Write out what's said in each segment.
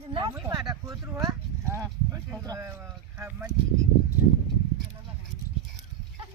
મુઈ Maada કોતરું હા હા મજી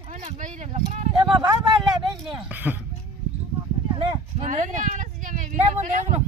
અને બૈરે લકડા એમાં બાર બાર લે બેજ ને લે મારે આવણસ જે મે લે વિડિયો મો લેગનો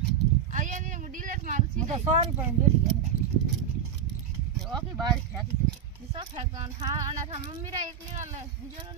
આયા ને હું ડિલીટ મારું હું છું તો સોરી પણ બેઠી ગયા ઓકે બાર ફેંકી દિશા ફેંકન હા અને થા મમ્મી રા એકલી ના લે બીજો ને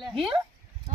લે હી તો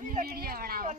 વિડિયો બનાવો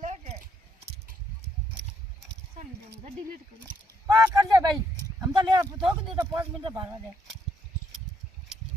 ચાલી દઉં ડિલીટ કરી પા કરજે ભાઈ हम तो ले थोक दे तो 5 मिनट भाड़ा दे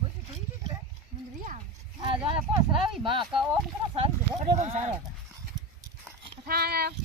બધી થઈ ગઈ કે મુંદરી आ जाने पास रावी मां का ओम करा सारी जगह अरे कोई सारे થા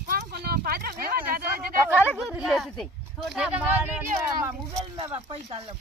કોણ કોનો પાત્ર વેવા જાદા तो જગા काले की रिलेशन थी થોડા મારા મોબાઈલ માં પૈસા લઉં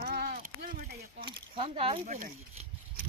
હા બોલ બટાય કોણ हम तो આવી थी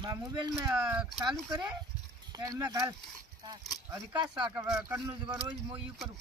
मां मोबाइल में चालू करे एंड में घाल अरे का सा करनु रोज मो यू करू